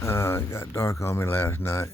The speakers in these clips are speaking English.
It got dark on me last night.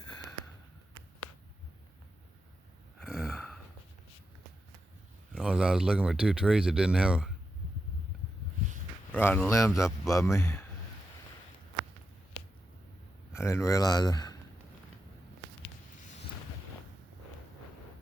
I was looking for two trees that didn't have rotten limbs up above me. I didn't realize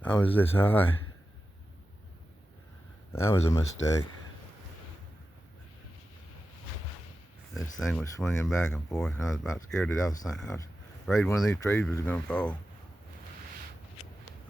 I was this high. That was a mistake. This thing was swinging back and forth. I was about scared to death. I was afraid one of these trees was going to fall.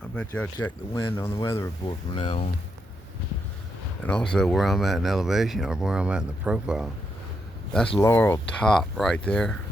I bet you I'll check the wind on the weather report from now on. And also where I'm at in elevation or where I'm at in the profile. That's Laurel Top right there.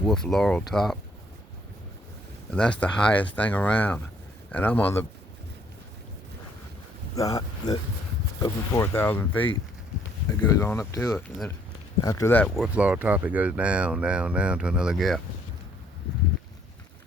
Wolf Laurel Top. And that's the highest thing around. And I'm on the over 4,000 feet. It goes on up to it. And then after that, Wolf Laurel Top, it goes down, down, down to another gap.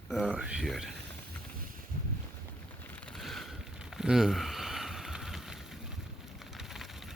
Oh, shit.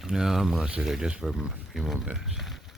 Yeah, I'm gonna sit there just for a few more minutes.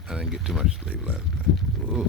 I didn't get too much sleep last night. Ooh.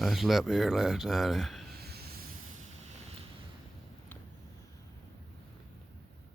I slept here last night.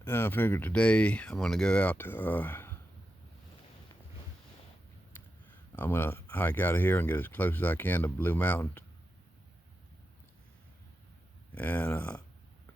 I figured today I'm gonna go out to, I'm gonna hike out of here and get as close as I can to Blue Mountain. And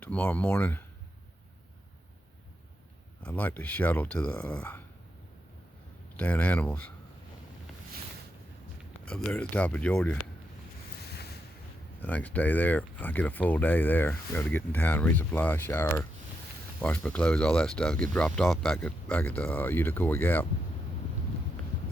tomorrow morning, I'd like to shuttle to the stand animals up there at the top of Georgia. And I can stay there. I get a full day there. Be able to get in town, resupply, shower, wash my clothes, all that stuff. Get dropped off back at the Uticoi Gap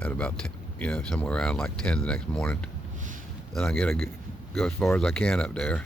at about 10, somewhere around like 10 the next morning. Then I go as far as I can up there.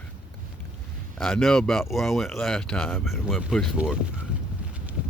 I know about where I went last time and went push for it.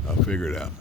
I'll figure it out.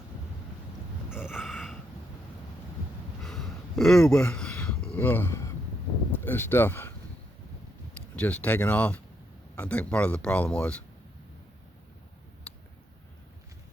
This stuff just taking off. I think part of the problem was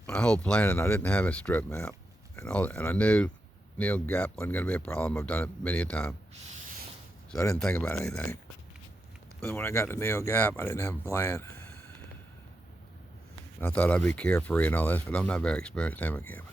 my whole planning. I didn't have a strip map, and I knew Neil Gap wasn't going to be a problem. I've done it many a time, so I didn't think about anything. But when I got to Neil Gap, I didn't have a plan. I thought I'd be carefree and all this, but I'm not very experienced hammock camping.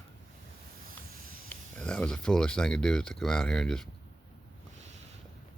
And that was a foolish thing to do, is to come out here and just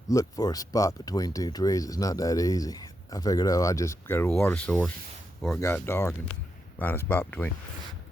look for a spot between two trees. It's not that easy. I figured, I'd just go to a water source before it got dark and find a spot between.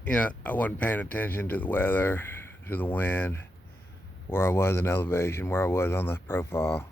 I wasn't paying attention to the weather, to the wind, where I was in elevation, where I was on the profile.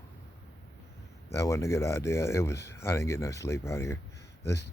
That wasn't a good idea. I didn't get no sleep out here. This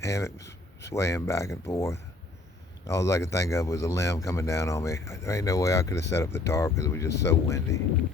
hammock was swaying back and forth. All I could think of was a limb coming down on me. There ain't no way I could have set up the tarp because it was just so windy.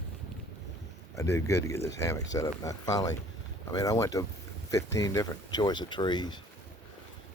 I did good to get this hammock set up. And I went to 15 different choice of trees.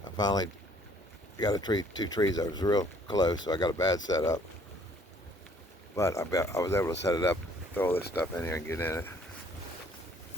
I finally got two trees that was real close, so I got a bad setup. But I was able to set it up, throw this stuff in here and get in it.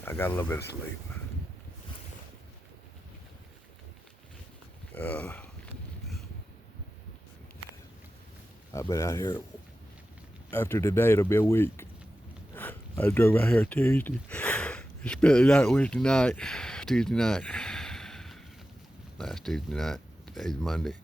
I got a little bit of sleep. I've been out here. After today, it'll be a week. I drove out here Tuesday. I spent the night Tuesday night. Last Tuesday night. Today's Monday.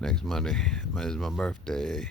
Next Monday is my birthday.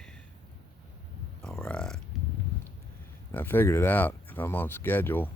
All right. And I figured it out. If I'm on schedule,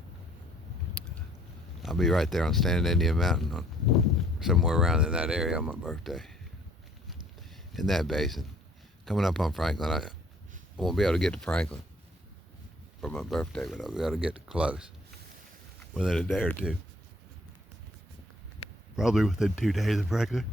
I'll be right there on Standing Indian Mountain, somewhere around in that area on my birthday. In that basin. Coming up on Franklin, I won't be able to get to Franklin for my birthday, but I'll be able to get close within a day or two. Probably within 2 days of Franklin.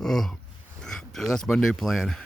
Oh, so that's my new plan.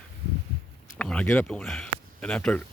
When I get up and after, if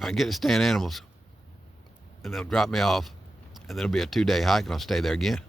I can get to stand animals, and they'll drop me off, and then it'll be a 2-day hike, and I'll stay there again.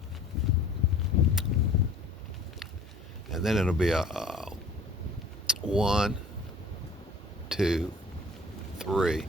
And then it'll be a 1, 2, 3,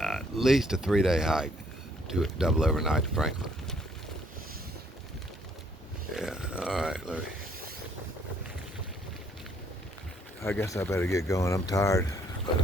at least a 3-day hike to double overnight to Franklin. Yeah, all right, let me. I guess I better get going. I'm tired. But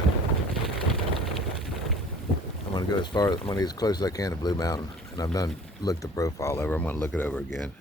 I'm gonna go as far as I'm gonna get as close as I can to Blue Mountain, and I've done looked the profile over. I'm gonna look it over again.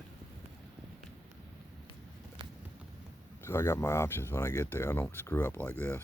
So I got my options when I get there. I don't screw up like this.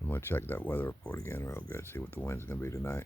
I'm gonna check that weather report again real good, see what the wind's gonna be tonight.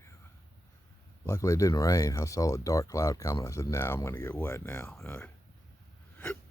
Luckily it didn't rain. I saw a dark cloud coming. I said, "Now I'm gonna get wet now."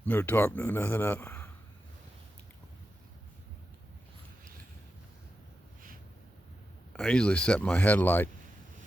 No tarp, no nothing up. I usually set my headlight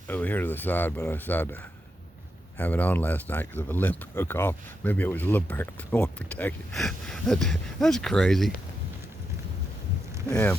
over here to the side, but I decided to have it on last night because if a limp broke off, maybe it was a little more protection. That's crazy. Yeah,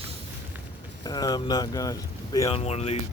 I'm not gonna be on one of these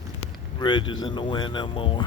bridges in the wind no more.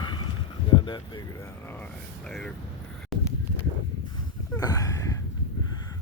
Got that figured out. All right, later.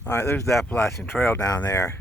All right, there's the Appalachian Trail down there.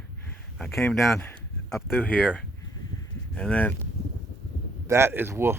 I came down up through here, and then that is Wolf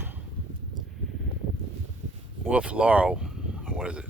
Laurel. What is it?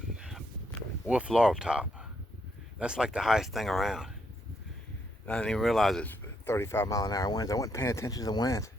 Wolf Laurel top. That's like the highest thing around. And I didn't even realize it's 35-mile-an-hour winds. I wasn't paying attention to the winds.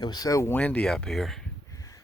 It was so windy up here.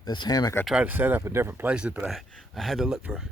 This hammock, I tried to set up in different places, but I had to look for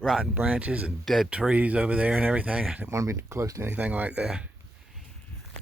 rotten branches and dead trees over there and everything. I didn't want to be close to anything like that.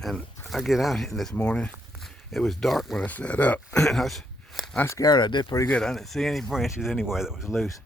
And I get out this morning. It was dark when I set up. I was scared. I did pretty good. I didn't see any branches anywhere that was loose.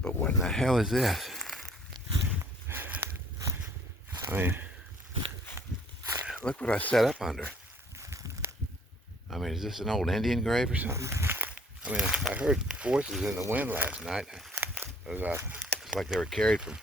But what in the hell is this? I mean, look what I set up under. I mean, is this an old Indian grave or something? I mean, I heard voices in the wind last night. It's like they were carried from,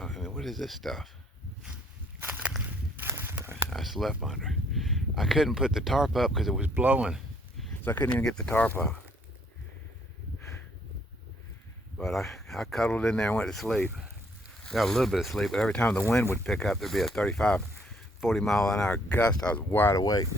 I mean, what is this stuff? I slept under. I couldn't put the tarp up because it was blowing. So I couldn't even get the tarp up. But I cuddled in there and went to sleep. Got a little bit of sleep, but every time the wind would pick up, there'd be a 35, 40-mile-an-hour gust. I was wide awake,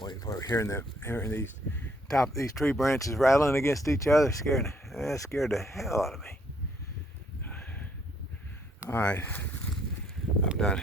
waiting for it, hearing these tree branches rattling against each other. Scared the hell out of me. All right, I'm done.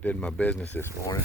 Did my business this morning.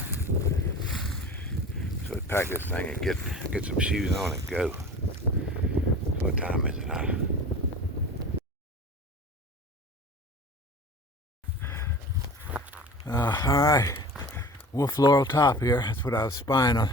So I pack this thing and get some shoes on and go. What time is it now? All right, Wolf Laurel top here. That's what I was spying on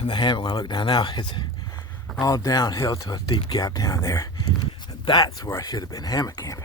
in the hammock when I looked down. Now it's all downhill to a deep gap down there. And that's where I should have been hammock camping.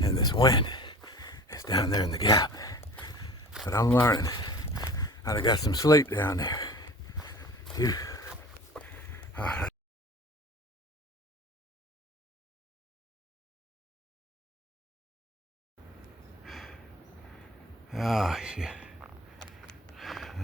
And this wind is down there in the gap. But I'm learning. I got some sleep down there. Phew. Oh shit.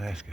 Let's go.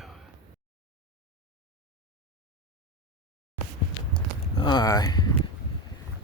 Alright.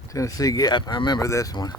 Tennessee Gap. I remember this one.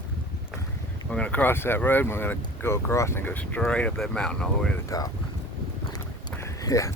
We're gonna cross that road and we're gonna go across and go straight up that mountain all the way to the top. Yeah.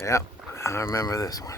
Yep. I remember this one.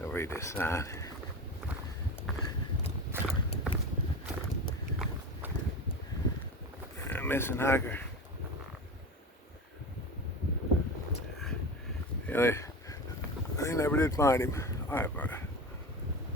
Go read this sign. Missing hiker. Yeah, they never did find him. All right, brother.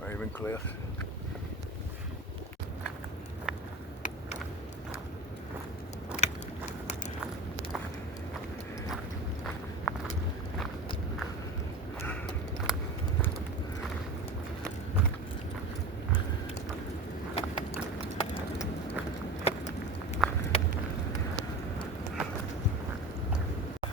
Raven Cliff.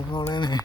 gonna fall down here.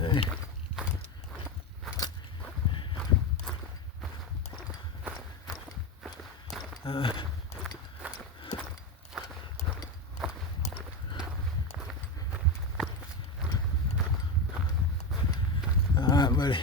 Hey. All right, buddy.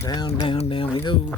Down, down, down we go.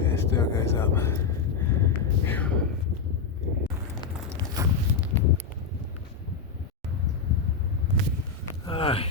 It still goes up. Alright.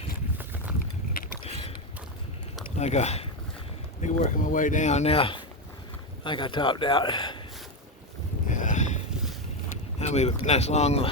Like I be working my way down now. Like I topped out. Yeah. That'll be a nice long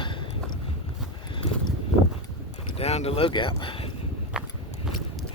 down to Lookout.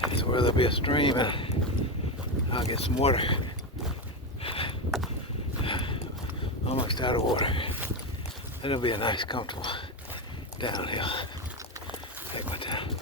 That's where there'll be a stream and I'll get some water. Almost out of water. It'll be a nice, comfortable downhill. Take my time.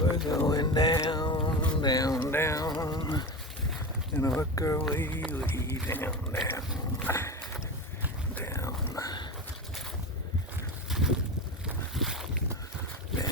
We're going down, down, down. Gonna work our way down, down, down.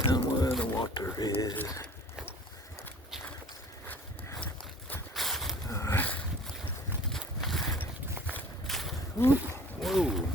Down where the water is. Alright. Whoa.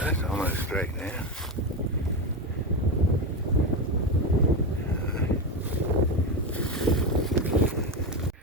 That's almost straight now.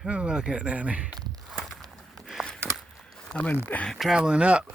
Oh, look at it down there. I've been traveling up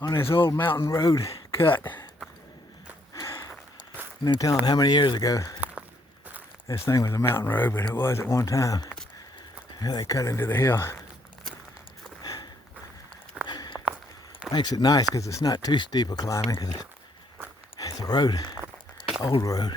on this old mountain road cut. No telling how many years ago this thing was a mountain road, but it was at one time. Yeah, they cut into the hill. Makes it nice because it's not too steep a climbing because it's a road, old road.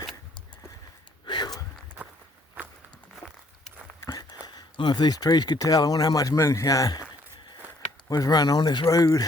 I wonder if these trees could tell. I wonder how much moonshine was running on this road.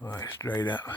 Right, straight up.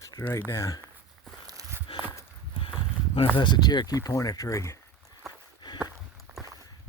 Straight down. I wonder if that's a Cherokee pointer tree.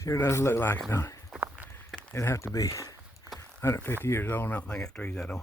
Sure does look like it, though. It'd have to be 150 years old. I don't think that tree's that old.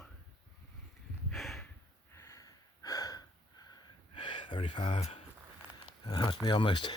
35. That must be almost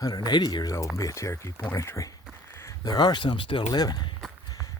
180 years old and be a Cherokee pointer tree. There are some still living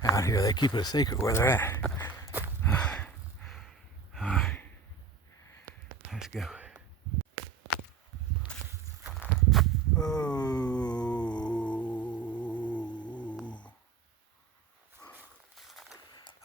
out here. They keep it a secret where they're at. All right. Let's go.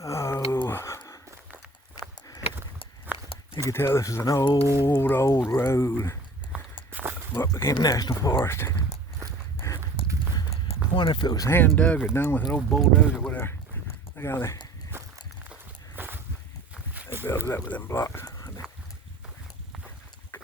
Oh. You can tell this is an old road. What became national forest. I wonder if it was hand dug or done with an old bulldozer or whatever. Look out there. They built it up with them blocks.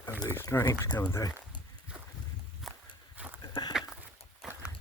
Of these streams coming through.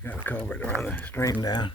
Got a culvert to run the stream down.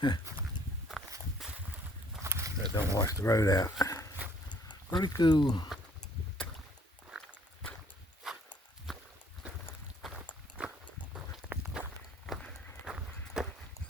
That don't wash the road out. Pretty cool.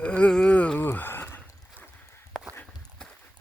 Oh,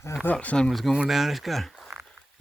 I thought the sun was going down. It's gonna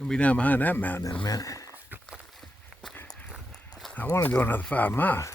be down behind that mountain in a minute. I want to go another 5 miles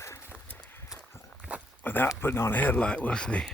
without putting on a headlight. We'll see.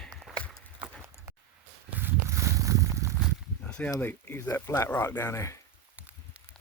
Now see how they use that flat rock down there.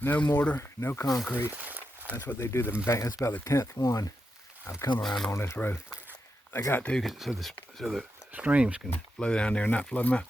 No mortar, no concrete. That's what they do. That's about the 10th one I've come around on this road. I got to so the streams can flow down there and not flood them out.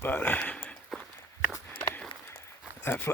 But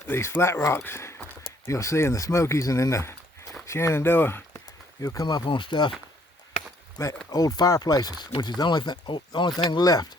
these flat rocks you'll see in the Smokies and in the Shenandoah, you'll come up on stuff like old fireplaces, which is the only thing left.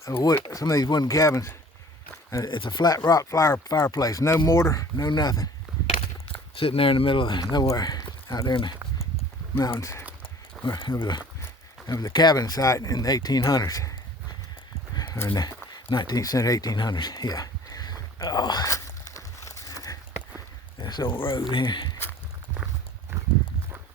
Some of these wooden cabins, and it's a flat rock fireplace, no mortar, no nothing, sitting there in the middle of nowhere, out there in the mountains. It was a cabin site in the 1800s, or in the 19th century, 1800s. Yeah. Oh, this old road here.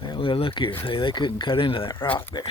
Well, we'll look here. See, they couldn't cut into that rock there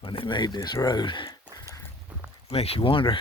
when they made this road. Makes you wonder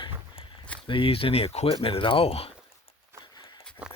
if they used any equipment at all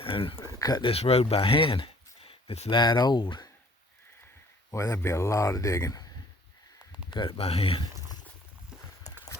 and cut this road by hand. It's that old. Boy, that'd be a lot of digging. Cut it by hand.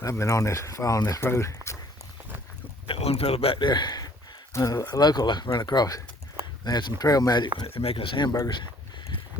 I've been following this road. That one fella back there, a local I run across. They had some trail magic. They're making us hamburgers.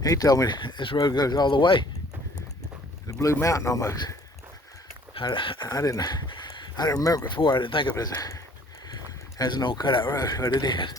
He told me this road goes all the way to the Blue Mountain almost. I didn't remember before. I didn't think of it as an old cutout road, but it is.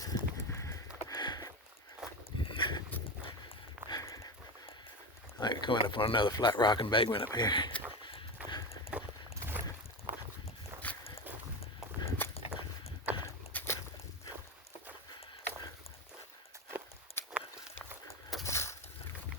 Like going up on another flat rock embankment up here.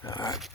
Alright.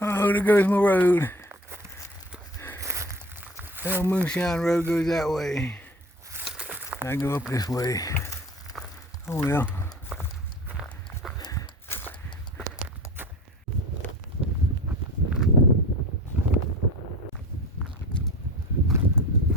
Oh, there goes my road. The old Moonshine Road goes that way. I go up this way. Oh well.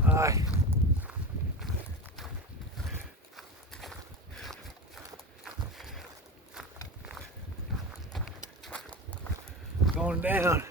Hi. Going down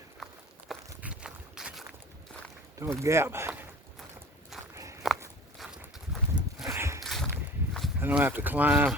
to a gap. I don't have to climb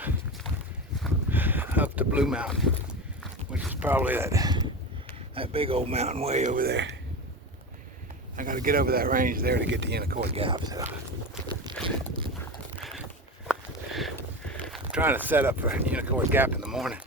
up the Blue Mountain, which is probably that big old mountain way over there. I got to get over that range there to get to Unicoi Gap. So I'm trying to set up for Unicoi Gap in the morning.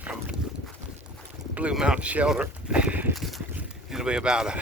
From Blue Mountain Shelter, it'll be about a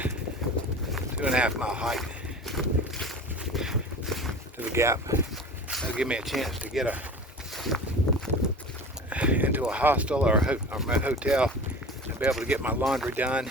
2.5 mile hike to the Gap. That'll give me a chance to get into a hostel or a hotel and be able to get my laundry done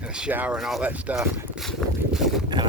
and a shower and all that stuff, and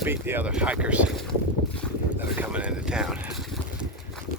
and beat the other hikers that are coming into town.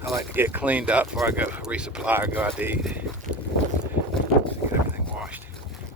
I like to get cleaned up before I go resupply or go out to eat. Get everything washed.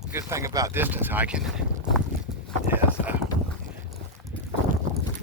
The good thing about distance hiking is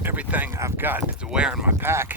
everything I've got to wear in my pack,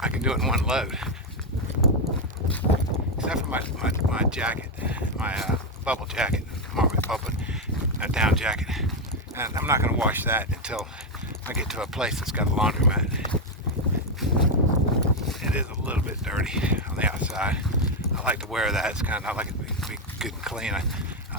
I can do it in one load. Except for my jacket, my bubble jacket, a down jacket. And I'm not going to wash that until I get to a place that's got a laundromat. It is a little bit dirty on the outside. I like to wear that. I like it to be good and clean.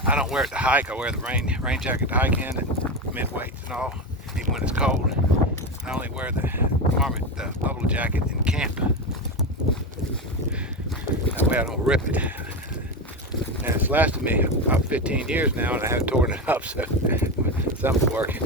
I don't wear it to hike. I wear the rain jacket to hike in, and mid-weight and all, even when it's cold. I only wear the bubble jacket in camp. That way I don't rip it. And it's lasted me about 15 years now, and I haven't torn it up, so something's working.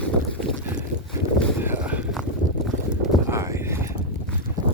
Alright,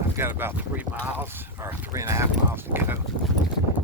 I've got about 3 miles, or 3.5 miles to go,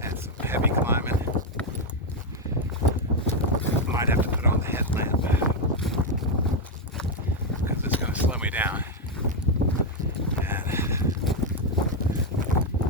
and some heavy climbing. Might have to put on the headlamp, because it's going to slow me down.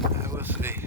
And we'll see.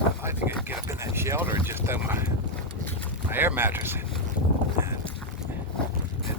I'd like to get up in that shelter and just throw my air mattress and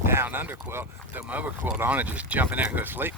down under quilt, throw my overquilt on and just jump in there and go to sleep.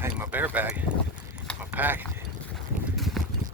Hang my bear bag, my pack,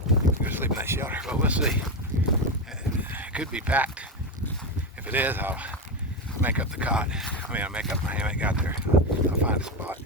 go to sleep in that shelter. Well, we'll see. It could be packed. If it is, I'll make up the cot. I'll make up my hammock out there. I'll find a spot.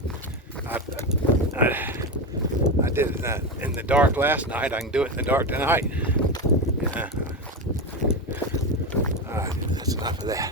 I did it in the dark last night. I can do it in the dark tonight. Alright, that's enough of that.